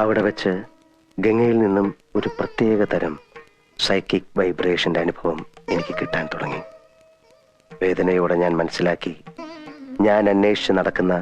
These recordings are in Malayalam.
അവിടെ വെച്ച് ഗംഗയിൽ നിന്നും ഒരു പ്രത്യേക തരം സൈക്കിക് വൈബ്രേഷന്റെ അനുഭവം എനിക്ക് കിട്ടാൻ തുടങ്ങി. വേദനയോടെ ഞാൻ മനസ്സിലാക്കി, ഞാൻ അന്വേഷിച്ച് നടക്കുന്ന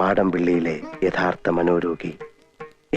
മാടമ്പിള്ളിയിലെ യഥാർത്ഥ മനോരോഗി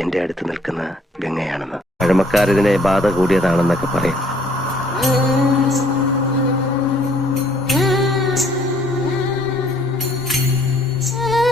എന്റെ അടുത്ത് നിൽക്കുന്ന ഗംഗയാണെന്ന്. പഴമക്കാർ ഇതിനെ ബാധ കൂടിയതാണെന്നൊക്കെ പറയും.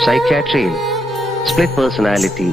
സൈക്യാട്രിയിൽ സ്പ്ലിറ്റ് പേഴ്സണാലിറ്റി,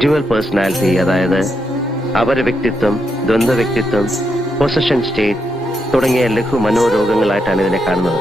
ഡ്യുവൽ പേഴ്സണാലിറ്റി, അതായത് അപരവ്യക്തിത്വം, ദ്വന്ദ്വ വ്യക്തിത്വം, പൊസഷൻ സ്റ്റേറ്റ് തുടങ്ങിയ ലഘു മനോരോഗങ്ങളായിട്ടാണ് ഇതിനെ കാണുന്നത്.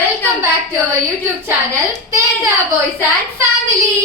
Welcome back to our YouTube channel Teja boys and family.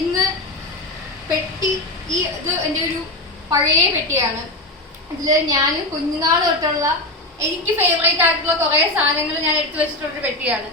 ഇന്ന് പെട്ടി, ഇത് എൻ്റെ ഒരു പഴയ പെട്ടിയാണ്. ഇതില് ഞാൻ കുഞ്ഞുനാൾ തൊട്ടുള്ള എനിക്ക് ഫേവറേറ്റ് ആയിട്ടുള്ള കുറെ സാധനങ്ങൾ ഞാൻ എടുത്തു വെച്ചിട്ടുള്ളൊരു പെട്ടിയാണ്.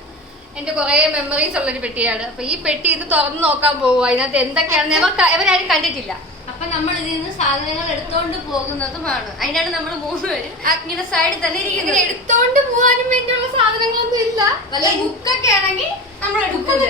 എന്റെ കുറെ മെമ്മറീസ് ഉള്ളൊരു പെട്ടിയാണ്. അപ്പൊ ഈ പെട്ടി ഇത് തുറന്നു നോക്കാൻ പോവുക. അതിനകത്ത് എന്തൊക്കെയാണെന്ന് എവരാരും കണ്ടിട്ടില്ല. അപ്പൊ നമ്മൾ ഇതിൽ നിന്ന് സാധനങ്ങൾ എടുത്തോണ്ട് പോകുന്നതുമാണ്. അതിനാണ് നമ്മൾ 3 പേര് ഇങ്ങനെ സൈഡിൽ തന്നെ ഇരിക്കുന്നത്. എടുത്തോണ്ട് പോകാനും വേണ്ടിയുള്ള സാധനങ്ങളൊന്നും ഇല്ല. വല്ല ബുക്കൊക്കെ ആണെങ്കിൽ നമ്മൾ എടുക്കുന്നത്,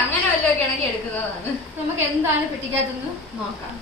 അങ്ങനെ വല്ലതൊക്കെ ആണെങ്കിൽ എടുക്കുന്നതാണ്. നമുക്ക് എന്താണ് പെട്ടിക്കകത്തൊന്ന് നോക്കാം.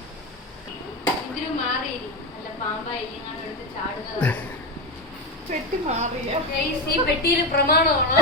ഇതിന് മാറിയിരിക്കും, അല്ല പാമ്പായിരിക്കും എടുത്ത് ചാടുന്നതാണ്. പെട്ടി മാറിയ ഈ പെട്ടിയിൽ പ്രമാണമാണോ?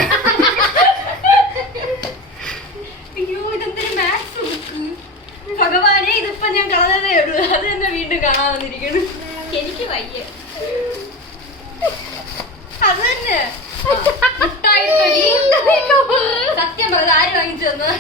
അയ്യോ, ഇതെന്തൊരു മാത്സ് ബുക്ക്. ഭഗവാനെ, ഇതിപ്പോ ഞാൻ കളഞ്ഞതേ ഉള്ളൂ. അത് തന്നെ വീണ്ടും കാണാൻ വന്നിരിക്കുന്നു. എനിക്ക് വയ്യ. അത് തന്നെ സത്യം പറഞ്ഞത് ആര് വാങ്ങിച്ചു തന്നു?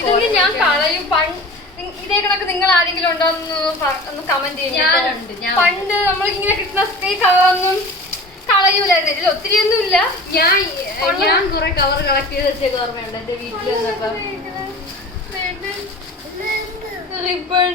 കവറിന്റെ ഞാൻ കളയും. ഇതേ കണക്ക് നിങ്ങൾ ആരെങ്കിലും ഉണ്ടോ ഒന്ന് കമന്റ് ചെയ്യും. പണ്ട് നമ്മളിങ്ങനെ ക്രിസ്മസ് കളറൊന്നും കളയൂലായിരുന്നു. ഇതിൽ ഒത്തിരി ഒന്നും ഇല്ല. ഞാൻ കുറെ കവർ കളക്ട് ചെയ്ത് വെച്ചേക്ക് ഓർമ്മയുണ്ട്. എന്റെ വീട്ടിൽ വന്നപ്പോ റിബൺ,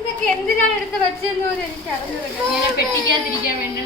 ഇതൊക്കെ എന്തിനാണ് എടുത്ത് വെച്ചതെന്ന് പോലും എനിക്ക് അറിഞ്ഞില്ല. പെട്ടിക്കാതിരിക്കാൻ വേണ്ടി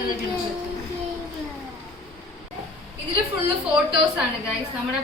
ഇതില് ഫുള്ള് ഫോട്ടോസ് ആണ് ഗൈസ്, നമ്മുടെ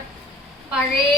പഴയ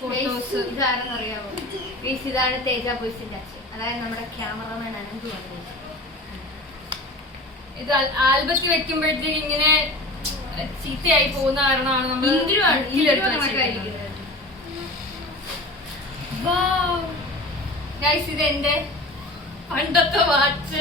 ഫോട്ടോസ്. ഇതാരെന്നറിയാമോ? ഇതാണ് തേജ ബോയ്സിന്റെ അച്ഛൻ, അതായത് നമ്മുടെ ക്യാമറമാൻ അനന്തു ആണ്. ഇത് ആൽബത്തിൽ വെക്കുമ്പോഴത്തേക്ക് ഇങ്ങനെ ചീത്തയായി പോകുന്ന കാരണമാണ് നമ്മൾ ഇത് എന്റെ പണ്ടത്തെ വാച്ച്.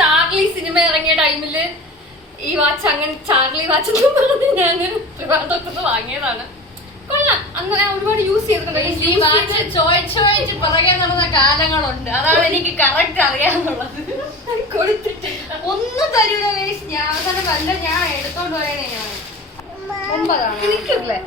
ചാർലി സിനിമ ഇറങ്ങിയ ടൈമില് ഈ വാച്ച്, അങ്ങനെ ചാർലി വാച്ച് എന്ന് പറഞ്ഞ് ഞാൻ ട്രിവാൻഡ്രത്ത് വാങ്ങിയതാണ്. കൊള്ളാം, അങ്ങനെ ഒരുപാട് യൂസ് ചെയ്തിട്ടുണ്ട്. ഈ വാച്ച് ചോദിച്ച് പുറകെ നടന്ന കാലങ്ങളുണ്ട്. അതാണ് എനിക്ക് കറക്റ്റ് അറിയാന്നുള്ളത്. ഒന്നും തരൂല ഗൈസ്. ഞാൻ തന്നെ വല്ല ഞാൻ എടുത്തോണ്ട് പോയേ. ഞാൻ 9 എനിക്കില്ലേ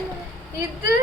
ഇത്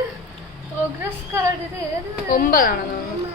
പ്രോഗ്രസ് കാർഡ്. ഇത് 9 ആണെന്ന് തോന്നുന്നു.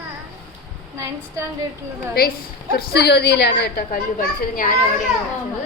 9th സ്റ്റാൻഡേർഡിലുള്ളതാണ്. ക്രിസ്തുജ്യോതിയിലാണ് കേട്ടോ കല്ലു പഠിച്ചത്. ഞാൻ എവിടെയാണ്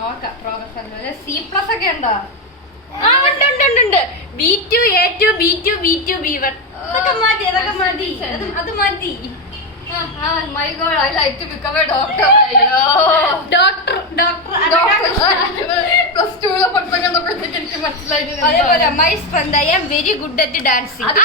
നോക്കാം. പ്രോഗ്രസ് C+ ഒക്കെ ഉണ്ടോ? ഉണ്ട്. B2, A2, B2, B2, B1. അതൊക്കെ മതി. അത് മതി. My God, I like to become a doctor. അതേപോലെ my strength, I am very good at dancing. അത്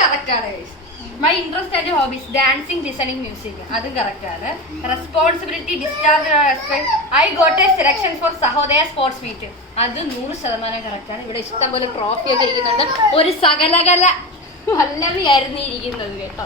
correct ആണ്. My interest and hobbies, dancing, listening music. അതും correct ആണ്. Responsibility, discharge, I got a selection for Sahodaya sports meet. അത് 100% correct ആണ്. ഇവിടെ ഇഷ്ടംപോലെ ട്രോഫി ഒക്കെ ഇരിക്കുന്നുണ്ട്. ഒരു സകലകല വല്ലവി ആയിരുന്നു ഇരിക്കുന്നത് കേട്ടോ.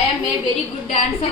I am a very good dancer.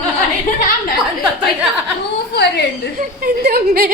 Proof വരെ ഉണ്ട്. എന്റെ അമ്മേ,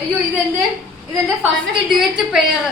അയ്യോ, ഇതെന്റെ ഫസ്റ്റ് ഡ്യുവറ്റ് പെയർ.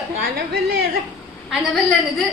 അനബെല്ലാണ് ഇത്.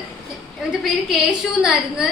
എന്റെ പേര് കേശു എന്നായിരുന്നു.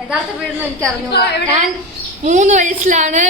യഥാർത്ഥ പേരൊന്നും എനിക്ക് അറിഞ്ഞു. ഞാൻ 3 വയസ്സിലാണ്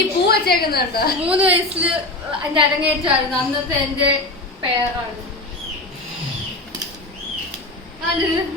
ഈ പൂ വെച്ചേക്കുന്നുണ്ടോ. 3 വയസ്സില് എന്റെ അരങ്ങേറ്റമായിരുന്നു. അന്നത്തെ എന്റെ പേരാണ്.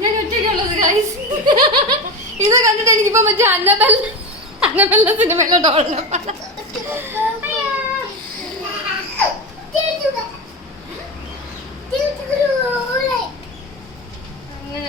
ഞാൻ ഒറ്റയ്ക്കുള്ളത് ഗൈസ്. ഇത് കണ്ടിട്ട് എനിക്കിപ്പോ മറ്റേ അന്നബെല്ല സിനിമയിലെ ഡോളിനെ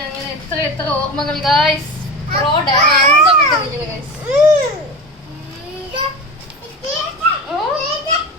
അങ്ങനെ എത്ര ഓർമ്മകൾ ഗൈസ്.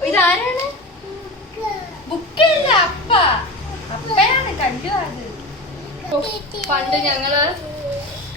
ഇതാരാണ്? ബുക്കല്ല, അപ്പയാണ് കണ്ടു. അത് പണ്ട് ഞങ്ങള്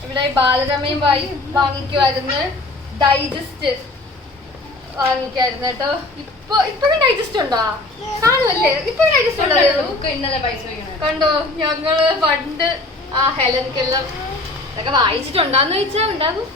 ഇവിടെ ബാലരമയും വാങ്ങിക്കുമായിരുന്നു, ഡൈജസ്റ്റ് വാങ്ങിക്കായിരുന്നു കേട്ടോ. ഇപ്പോഴും ഡൈജസ്റ്റ് ഉണ്ടോ? കാണുമല്ലേ, ഇപ്പോഴും ഡൈജസ്റ്റ് ഉണ്ടോ? ഇന്നലെ പൈസ കണ്ടോ, ഞങ്ങള് പണ്ട് ആ ഹെലൻക്കെല്ലാം ഇതൊക്കെ വായിച്ചിട്ടുണ്ടാന്ന് ചോദിച്ചാ ഉണ്ടാകും,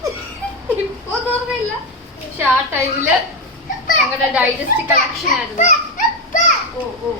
ഇപ്പൊ തോന്നില്ല. പക്ഷെ ആ ടൈമില് ഞങ്ങളുടെ ഡൈജസ്റ്റ് കളക്ഷൻ ആയിരുന്നു. ഓ ഓ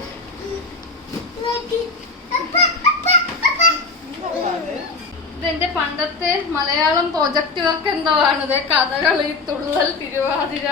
ഇതെന്റെ പണ്ടത്തെ മലയാളം പ്രൊജക്ട് വർക്ക് എന്തോ ആണിത്. കഥകളി, തുള്ളൽ, തിരുവാതിര.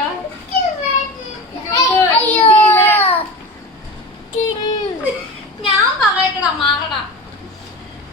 ഞാൻ പറയട്ടടാ, മാറടാ.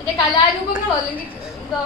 എന്റെ കലാരൂപങ്ങളോ അല്ലെങ്കിൽ എന്തോ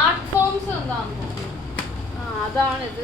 ആർട്ട് ഫോംസ് എന്താണെന്ന് തോന്നുന്നു. അതാണിത്.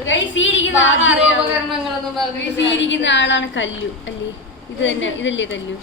ഉപകരണങ്ങളൊന്നും ഇരിക്കുന്ന ആളാണ് കല്ലു അല്ലേ? ഇത് തന്നെ, ഇതല്ലേ കല്ലു?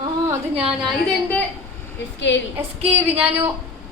ആ അത് ഞാനാ. ഇതെന്റെ SKV. ഞാൻ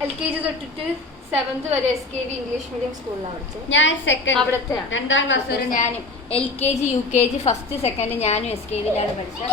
LKG തൊട്ടിട്ട് 7th വരെ SKV ഇംഗ്ലീഷ് മീഡിയം സ്കൂളിലാണ് പഠിച്ചത്. ഞാൻ സെക്കൻഡ്, അവിടത്തെ 2ാം ക്ലാസ് വരെ ഞാനും LKG UKG ഫസ്റ്റ് സെക്കൻഡ് ഞാനും SKVയിലാണ് പഠിച്ചത്.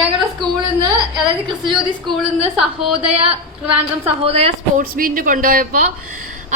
ഞങ്ങളുടെ സ്കൂളിൽ നിന്ന്, അതായത് ക്രിസ്തുജ്യോതി സ്കൂളിൽ നിന്ന് ട്രിവാൻഡ്രം സഹോദയ സ്പോർട്സ് മീറ്റ് കൊണ്ടുപോയപ്പോൾ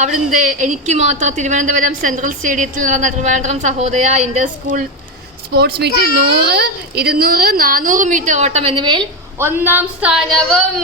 അവിടുന്ന് എനിക്ക് മാത്രം തിരുവനന്തപുരം സെൻട്രൽ സ്റ്റേഡിയത്തിൽ നടന്ന Trivandrum Sahodaya Inter school sports മീറ്റിൽ 100, 200, 400 മീറ്റർ ഓട്ടം എന്നിവയിൽ 1ാം സ്ഥാനവും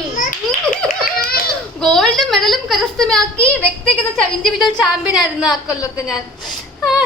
ഗോൾഡ് മെഡലും കരസ്ഥമാക്കി വ്യക്തിഗത ഇൻഡിവിജ്വൽ ചാമ്പ്യൻ ആയിരുന്നു ആ കൊല്ലത്ത് ഞാൻ.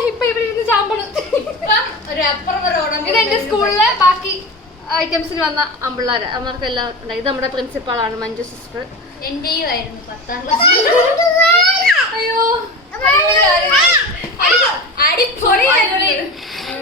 ഇപ്പൊ ഇവിടെ ഇരുന്ന് ചാമ്പണം. ഇത് എന്റെ സ്കൂളിലെ ബാക്കി ഐറ്റംസിന് വന്ന അമ്പിള്ളേര്, അവർക്കെല്ലാം ഉണ്ടായി. ഇത് നമ്മുടെ പ്രിൻസിപ്പാളാണ്, മഞ്ജു സിസ്റ്റർ. എന്റെയും ആയിരുന്നു 10ാം ക്ലാസ്. അയ്യോ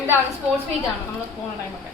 ഇതാണ് സ്പോർട്സ് മീറ്റ് ആണ് നമ്മൾ പോകുന്ന ടൈമൊക്കെ.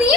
നീ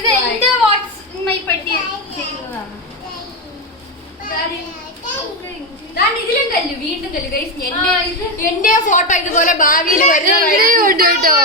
ഇത് എന്റെ വാട്സ്ആപ്പ് പെട്ടി ചെയ്യുന്നതാണ്. ഇതിലും കല്ലു, വീണ്ടും കല്ലു. എന്റെ ഫോട്ടോ ഇതുപോലെ ഭാവിയിൽ വരുന്നുണ്ട് കേട്ടോ.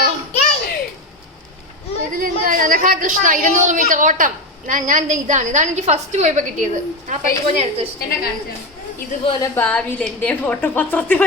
ഇതിലെന്താ കൃഷ്ണ 200 മീറ്റർ ഓട്ടം. ഇതാണ് എനിക്ക് ഫസ്റ്റ് പോയപ്പോ കിട്ടിയത്. ആ പൈസ ഞാൻ എടുത്തു എന്നെ കാണിച്ചു. ഇതുപോലെ ഭാവിയിൽ എന്റെ ഫോട്ടോ പത്രത്തിൽ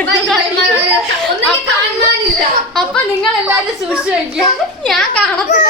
കാണാനില്ല. അപ്പൊ നിങ്ങൾ എല്ലാരും സൂക്ഷിച്ചു വയ്ക്കുക, ഞാൻ കാണത്തില്ല.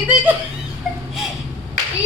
ഇത് ഈ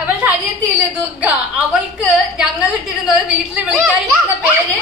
അവളുടെ അനിയത്തിയില്ലേ ദുർഗ, അവൾക്ക് ഞങ്ങൾ ഇട്ടിരുന്ന വീട്ടിൽ വിളിക്കാതിരുന്ന പേര്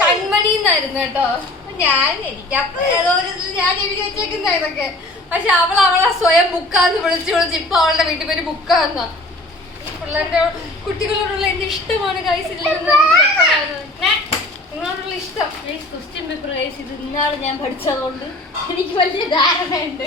കൺമണി എന്നായിരുന്നു കേട്ടോ. എനിക്കപ്പൊ ഏതോ ഒരു ഞാൻ എഴുതി വെച്ചേക്കുന്ന ഇതൊക്കെ. പക്ഷെ അവളെ സ്വയം ബുക്കാന്ന് വിളിച്ചു ഇപ്പൊ അവളുടെ വീട്ടിൽ പേര് ബുക്കാന്ന. ഈ പിള്ളേരുടെ കുട്ടികളോടുള്ള എന്റെ ഇഷ്ടമാണ് നിങ്ങളോടുള്ള ഇഷ്ടം. ക്വസ്റ്റ്യൻ പേപ്പർ ഇത് ഇന്നാള് ഞാൻ പഠിച്ചതുകൊണ്ട് എനിക്ക് വലിയ ധാരണയുണ്ട്.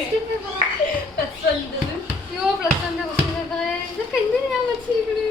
ഇതൊക്കെ എന്തിനാ ഞാൻ വെച്ചിരിക്കണേ?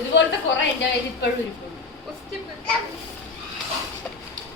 ഇതുപോലത്തെ കുറെ എന്റെ കയ്യിൽ ഇപ്പോഴും ഇരിപ്പുണ്ട്.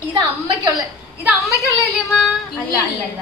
ഇത് അമ്മയ്ക്കുള്ളല്ലേ അമ്മ? അല്ല അല്ല അല്ല,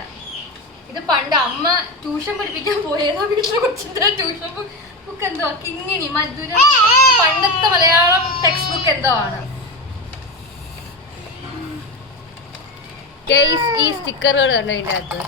ഇത് പണ്ട് അമ്മ ട്യൂഷൻ പഠിപ്പിക്കാൻ പോയതാ. വീട്ടിലെ കൊച്ചിന്റെ ട്യൂഷൻ ബുക്ക് എന്തോ കിങ്ങിണി മധുര, പണ്ടത്തെ മലയാളം ടെക്സ്റ്റ് ബുക്ക് എന്തോ ആണ്. ഈ സ്റ്റിക്കറുകൾ കണ്ടോ ഇതിന്റെ അകത്ത്?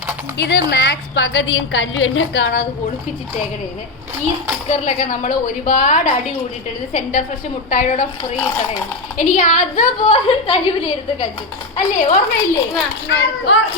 ഇത് മാക്സ് പകുതിയും കല്ലു എന്നെ കാണാതെ ഒളിപ്പിച്ചിട്ടേക്കണേന്. ഈ സ്റ്റിക്കറിലൊക്കെ നമ്മൾ ഒരുപാട് അടി കൂടിയിട്ടുണ്ട്. ഇത് സെന്റർ ഫ്രഷ് മുട്ടായിയോടെ ഫ്രീ കിട്ടണേ. എനിക്ക് അതുപോലെ തലൂലായിരുന്നു കല്ലു അല്ലേ? ഓർമ്മയില്ലേ?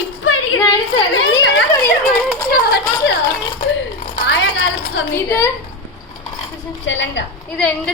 ഇപ്പൊ എനിക്ക് ആയ കാലത്ത് ഇത് ചെലങ്ക. ഇത് എന്റെ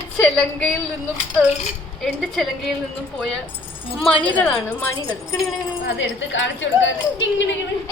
ചെലങ്കയിൽ നിന്നും പോയ മണികളാണ്. മണികൾ അതെടുത്ത് കാണിച്ചു കൊടുക്കാൻ.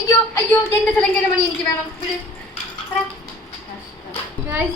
അയ്യോ അയ്യോ, എന്റെ ചെലങ്കയുടെ മണി എനിക്ക് വേണം.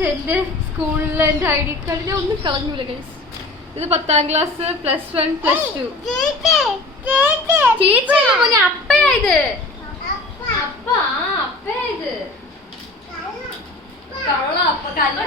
എന്റെ സ്കൂളിലെ എന്റെ ID കാർഡിലെ ഒന്നും കളഞ്ഞൂല ഗൈസ്. ഇത് 10ാം ക്ലാസ്, +1, +2. ചേച്ചി മോനെ അപ്പയാ ഇത്. അപ്പയാ ഇത്. കള്ളപ്പ തന്നെ.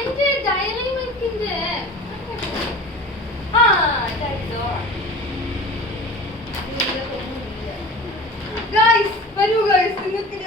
എന്റെ ഡയറി മിൽക്കിന്റെ വരൂ ഗൈസ്, നിങ്ങൾക്ക്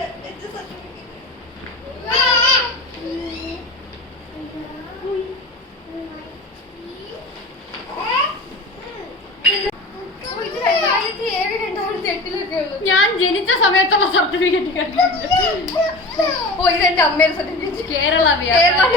ജനിച്ച സമയത്തുള്ള സർട്ടിഫിക്കറ്റ്. ഓ ഇത് എന്റെ അമ്മയുടെ സർട്ടിഫിക്കറ്റ്. കേരള വ്യാപാരി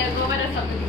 ഏകോപന സമിതി.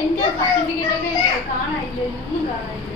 എന്റെ സർട്ടിഫിക്കറ്റ് ഒക്കെ കാണാനില്ല, ഒന്നും കാണാനില്ല.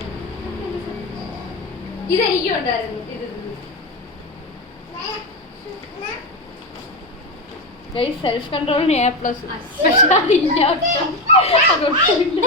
ഇതെനിക്കും ഉണ്ടായിരുന്നു. ഇത് സെൽഫ് കൺട്രോളിന് A+. പക്ഷെ അതില്ല, അതൊട്ടുമില്ല.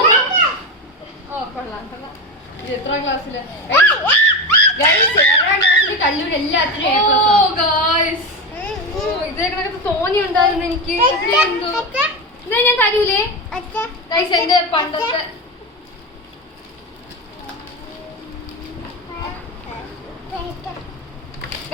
ഓ കൊള്ളാം കൊള്ളാം. ഇത് എത്ര ക്ലാസ്സില്? കല്ലൂർ എല്ലാത്തിനും A+. ഇതിനൊക്കെ തോന്നി ഉണ്ടായിരുന്നു എനിക്ക്. എന്തോ എന്നാ ഞാൻ തരൂലേ ഗൈസ്? എന്റെ പണ്ടത്തെ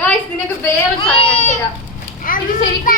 ഗൈസ് നിനക്ക് വേറെ സാധനം കാണിച്ചു തരാം. ഇത് ശരിക്കും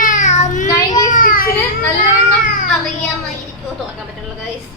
90s കിഡ്സിന് നല്ലവണ്ണം അറിയാമായിരിക്കും. തുറക്കാൻ പറ്റുള്ളൂ ഗൈസ്.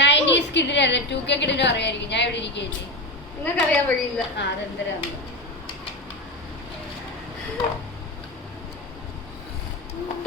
90s കിഡിനല്ല, 2K കിഡിനും അറിയായിരിക്കും. ഞാൻ ഇവിടെ ഇരിക്കുകയല്ലേ, നിങ്ങൾക്ക് അറിയാൻ വഴിയില്ല. അതെന്തരാണ്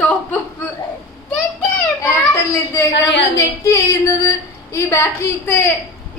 ടോപ്പ് അപ്പ് എയർടെല്ലിന്റെ നെറ്റ് ചെയ്യുന്നത് ഈ ബാക്കിലത്തെ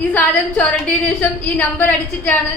ഈ സാധനം ചുരണ്ടിയതിനു ശേഷം ഈ നമ്പർ അടിച്ചിട്ടാണ്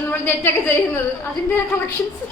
നമ്മൾ നെറ്റൊക്കെ ചെയ്യുന്നത്. അതിന്റെ കളക്ഷൻസ്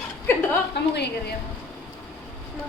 നമുക്ക് അറിയാം.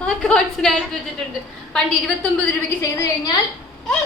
ആ കാർഡ്സിനകത്ത് വെച്ചിട്ടുണ്ട്. പണ്ട് 29 രൂപയ്ക്ക് ചെയ്ത് കഴിഞ്ഞാൽ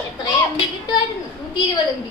എത്ര MB കിട്ടുമായിരുന്നു? 120 MB.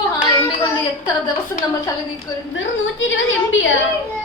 ആ MB കൊണ്ട് എത്ര ദിവസം നമ്മൾ തല നീക്കും. വെറും 120 MB യാ?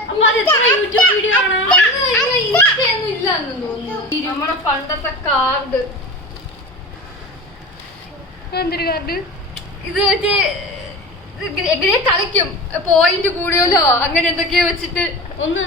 അപ്പൊ അത് എത്ര യൂട്യൂബ് വീഡിയോ ആണ്? ഇതൊന്നും ഇല്ല എന്ന് തോന്നുന്നു. നമ്മുടെ പണ്ടത്തെ കാർഡ്. എന്തൊരു കാർഡ്? ഇത് മറ്റേ എങ്ങനെ കളിക്കും, പോയിന്റ് കൂടിയല്ലോ അങ്ങനെ എന്തൊക്കെയോ വെച്ചിട്ട് ഒന്ന്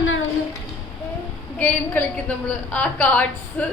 ഗെയിം കളിക്കും നമ്മള്. ആ കാർഡ്സ്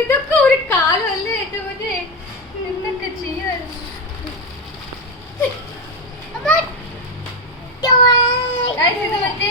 ഇതൊക്കെ ഒരു കാലമല്ലേ ഏറ്റവും മറ്റേ എന്തൊക്കെ ചെയ്യായിരുന്നു. ഇത് മറ്റേ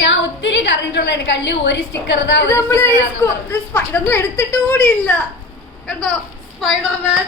ഞാൻ ഒത്തിരി കറിഞ്ഞിട്ടുള്ളതാണ്. കല്ല് ഒരു സ്റ്റിക്കർ ഇതൊന്നും എടുത്തിട്ട് കൂടിയില്ല കേട്ടോ. സ്പൈഡർമാൻ.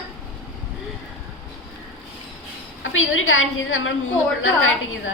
അപ്പൊ ഇതൊരു കാര്യം ചെയ്ത് നമ്മൾ 3 പിള്ളേർക്കായിട്ട് ചെയ്താ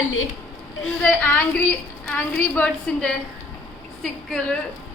അല്ലേ? ഇത് ആംഗ്രി ബേർഡ്സിന്റെ സ്റ്റിക്കർ.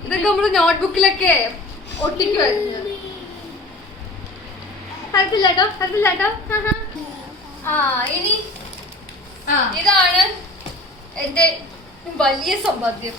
ഇതൊക്കെ നമ്മള് നോട്ട്ബുക്കിലൊക്കെ ഒട്ടിക്കുമായിരുന്നു. അടുത്തില്ലാട്ടോ. ഇനി ഇതാണ് എന്റെ വലിയ സമ്പാദ്യം.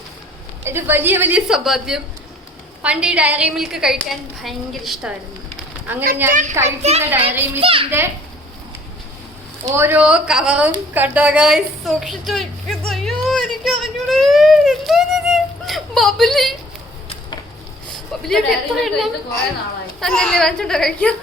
പണ്ട് ഈ ഡയറി മിൽക്ക് കഴിക്കാൻ ഭയങ്കര ഇഷ്ടമായിരുന്നു. അങ്ങനെ ഞാൻ കഴിക്കുന്ന ഡയറി മിൽക്കിന്റെ ഓരോ കവറും കണ്ടോ ഗൈസ് സൂക്ഷിച്ചു വെക്കുന്നു. അയ്യോ എനിക്ക് അറിഞ്ഞൂടെ ബബിലി തന്നല്ലേ വാങ്ങിച്ചോണ്ടോ കഴിക്കാം.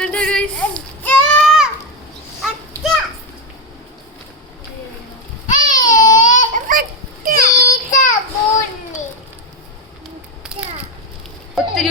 കണ്ടോ ഗൈസ്?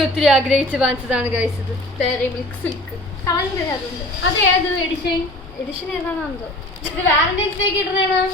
ഒത്തിരി ആഗ്രഹിച്ച് വാങ്ങിച്ചതാണ് ഗൈസ് ഇത്. ഡയറി മിൽക്ക് സിൽക്ക് കളറിന്റെ അതുണ്ട്. അത് ഏത് എഡിഷൻ ഏതാണെന്തോ. ഇത് വാലന്റൈൻസ് ഡേക്ക് ഇടുന്നതാണ്.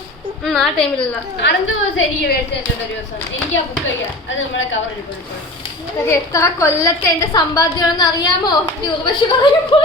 ആ ടൈമിലുള്ള അനന്ത് ശരി മേടിച്ചിട്ടുണ്ട് ഒരു ദിവസം. എനിക്ക് ആ ബുക്ക് കഴിക്കാം. അത് നമ്മളെ കവർ എടുക്കും. ഇതൊക്കെ എത്ര കൊല്ലത്തെ എന്റെ സമ്പാദ്യമാണെന്ന് അറിയാമോ? ഉർവശി പറയുമ്പോൾ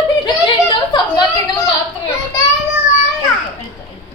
സമ്പാദ്യങ്ങൾ മാത്രമേ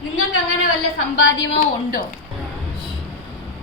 നിങ്ങൾക്ക് അങ്ങനെ വല്ല സമ്പാദ്യമോ ഉണ്ടോ?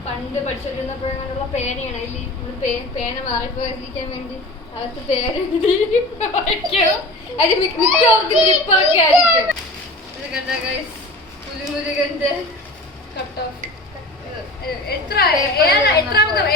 പണ്ട് പഠിച്ചോണ്ടിരുന്നപ്പോഴങ്ങനെയുള്ള പേനയാണ്. അതിൽ പേന മാറിപ്പോയിരിക്കാൻ വേണ്ടി അകത്ത് പേരെഴുതി വായിക്കും. അത് മിക്കവർക്കും ജിപ്പൊക്കെ ആയിരിക്കും. ഇത് കണ്ട ഗൈസ് പുലിമുരുകന്റെ കട്ട് ഓഫ്.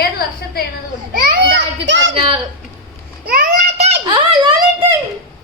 ഏത് വർഷത്തെയാണ്? 2016.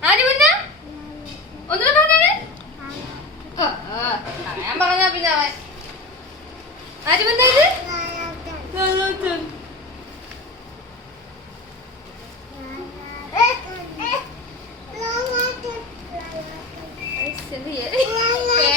ആര് പിന്നെ ഒന്നും പറഞ്ഞാണ് ഞാൻ പറഞ്ഞ പിന്നെ അവൻ ആര് വന്നത്?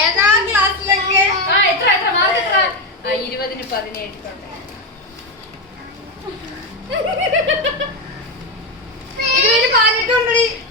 ഏതാം ക്ലാസ്സിലൊക്കെ 20-ന് 17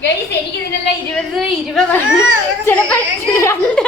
ഗൈസ് എനിക്ക് ഇതിനെല്ലാം 20 ചിലപ്പോ 2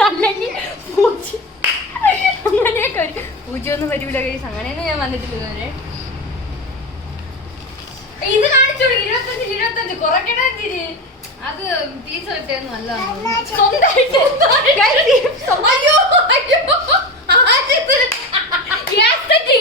അല്ലെങ്കിൽ 0 അങ്ങനെയൊക്കെ വരും. 0 ഒന്നും വരൂല ഗൈസ്. അങ്ങനെയൊന്നും ഞാൻ വന്നിട്ടില്ല ഇതുവരെ. ഇത് കാണിച്ചോളൂ. 25 കുറയ്ക്കണം എന്തിന്? അത് ടീച്ചർ ഇട്ടേന്ന് നല്ലതാണ്. സ്വന്തമായിട്ട്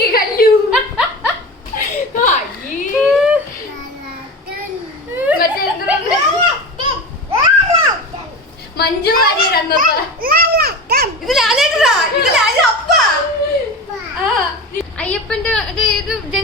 കല്ലു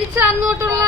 ജനിച്ച അന്ന് തൊട്ടുള്ള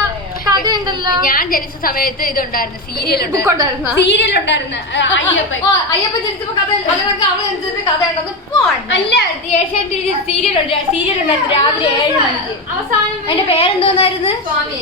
കഥയുണ്ടല്ലോ. ഞാൻ ജനിച്ച സമയത്ത് ഇതുണ്ടായിരുന്നു, സീരിയൽ ബുക്ക് ഉണ്ടായിരുന്ന സീരിയൽ ഉണ്ടായിരുന്നു അയ്യപ്പൻ. അയ്യപ്പൻ ജനിച്ചപ്പോ കഥ അവള് ജനിച്ചതിന്റെ കഥ ഉണ്ടെന്ന് അല്ല, ഏഷ്യാനെറ്റ് സീരിയൽ ഉണ്ടായിരുന്നു രാവിലെ 7 മണിക്ക്. അവസാനം എന്റെ പേരെന്തോന്നായിരുന്നു? സ്വാമി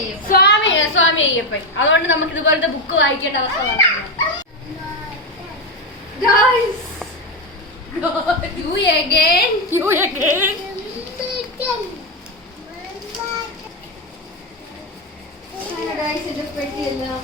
സ്വാമി അയ്യപ്പൻ. അതുകൊണ്ട് നമുക്ക് ഇതുപോലത്തെ ബുക്ക് വായിക്കേണ്ട അവസ്ഥ വന്നു. Guys, You again. guys, എന്റെ പെട്ടിയെല്ലാം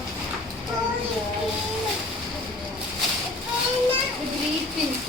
greetings.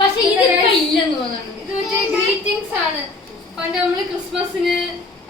പക്ഷെ ഇതിപ്പോ ഇല്ലെന്ന് തോന്നുന്നു. ഇത് മറ്റേ ഗ്രീറ്റിംഗ്സ് ആണ്. പണ്ട് നമ്മള് ക്രിസ്മസിന്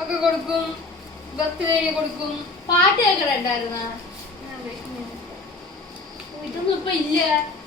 ഒക്കെ കൊടുക്കും, ബർത്ത്ഡേന് കൊടുക്കും. പാട്ട് കേൾക്കണ്ടായിരുന്ന ഇതൊന്നും ഇപ്പൊ ഇല്ല.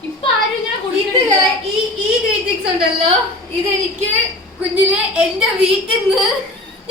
ഇപ്പൊ ആരും ഇങ്ങനെ കൊടുക്കുന്നില്ല. ഈ ഗ്രീറ്റിംഗ്സ് ഉണ്ടല്ലോ, ഇതെനിക്ക് കുഞ്ഞിലെ എന്റെ വീട്ടിൽ നിന്ന്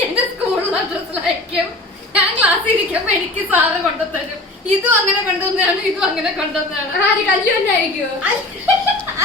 എന്റെ സ്കൂളിലെ ഡ്രസ്സിലയക്കും. ഞാൻ ക്ലാസ്സിൽ ഇരിക്കുമ്പോ എനിക്ക് സാറ് കൊണ്ടുതരും. ഇതും അങ്ങനെ കൊണ്ടുവന്നതാണ്, ഇതും അങ്ങനെ കൊണ്ടുവന്നതാണ്. ആര് കല്യാണമായിരിക്കോ?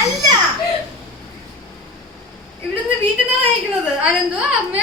അല്ല, ഇവിടുന്ന് വീട്ടിൽ നിന്നാണ് അയക്കുന്നത്. അതെന്തോ അമ്മ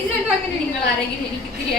ഇത് രണ്ടും അങ്ങനെ നിങ്ങൾ ആരെങ്കിലും എനിക്ക് ഇത്തിരി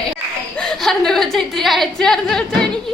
അറിഞ്ഞ വെച്ച ഇത്തിരി അയച്ചായിരുന്നു വെച്ചാ എനിക്ക്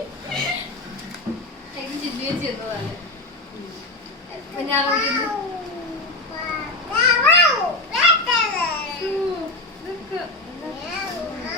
ചിന്തിച്ച് ചെന്നതാണ്. ഞാൻ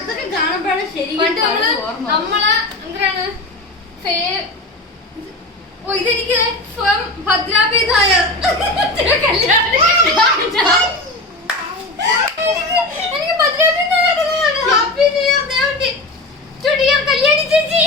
ഇതൊക്കെ കാണുമ്പോഴാണ് പണ്ട് ശരിക്കും നമ്മള് എന്താണ് ഇതെനിക്ക് ഫ്രം ഭദ്രാപി നായർ എനിക്ക് Bhadrapi Nair happy new year ദേവണ്ടി ടു ഡിയർ കല്യാണി ചേച്ചി.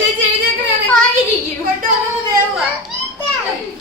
ചേച്ചി എഴുതിയേക്കണേ കൊണ്ടുവന്നത് ദേവുവാ.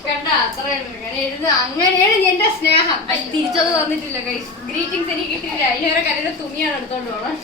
കണ്ട അത്രയാണ് അങ്ങനെയാണ് എന്റെ സ്നേഹം. തിരിച്ചത് തന്നിട്ടില്ല ഗൈസ്. ഗ്രീറ്റിംഗ്സ് എനിക്ക് കിട്ടിയില്ല. അതിനേറെ കരുത തുണിയാണ് എടുത്തോണ്ട് പോണം.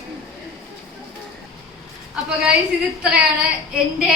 അപ്പൊ ഗൈസ്, ഇത് ഇത്രയാണ് എന്റെ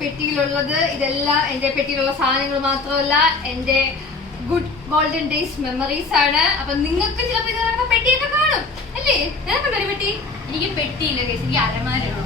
പെട്ടിയിലുള്ളത്. ഇതെല്ലാം എന്റെ പെട്ടിയിലുള്ള സാധനങ്ങൾ മാത്രമല്ല, എന്റെ ഗുഡ് ഗോൾഡൻ ഡേയ്സ് മെമ്മറീസ് ആണ്. അപ്പൊ നിങ്ങൾക്ക് ചിലപ്പോ ഇത് പെട്ടിയൊക്കെ കാണും അല്ലേ? നിനക്കുണ്ടോ ഒരു പെട്ടി? എനിക്ക് പെട്ടിയില്ല ഗൈസ്, എനിക്ക് അലമാരയുള്ളൂ.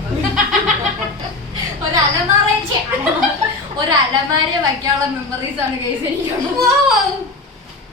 ഒരു അലമാര വയ്ക്കാനുള്ള മെമ്മറീസ് ആണ് ഗൈസ് എനിക്കുള്ളത്.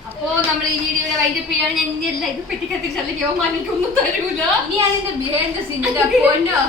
അപ്പോ നമ്മൾ ഈ വീഡിയോയുടെ വൈൻഡപ്പ് ചെയ്യാണ്. ഞാൻ ഇനി എല്ലാം ഇത് പെട്ടിക്കത്തിരിച്ചല്ലെങ്കിൽ യോമാനിക്കൊന്നും തരൂല. ഇനി അതിന്റെ ബിഹൈൻഡ് സീനിന്റെ പൊന്നോ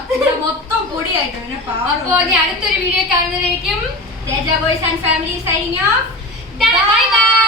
മൊത്തം പൊടിയായിട്ടാണ്. അപ്പോ ഇനി അടുത്തൊരു വീഡിയോ കാണുന്നതായിരിക്കും. Teja boys and family signing off. Bye by.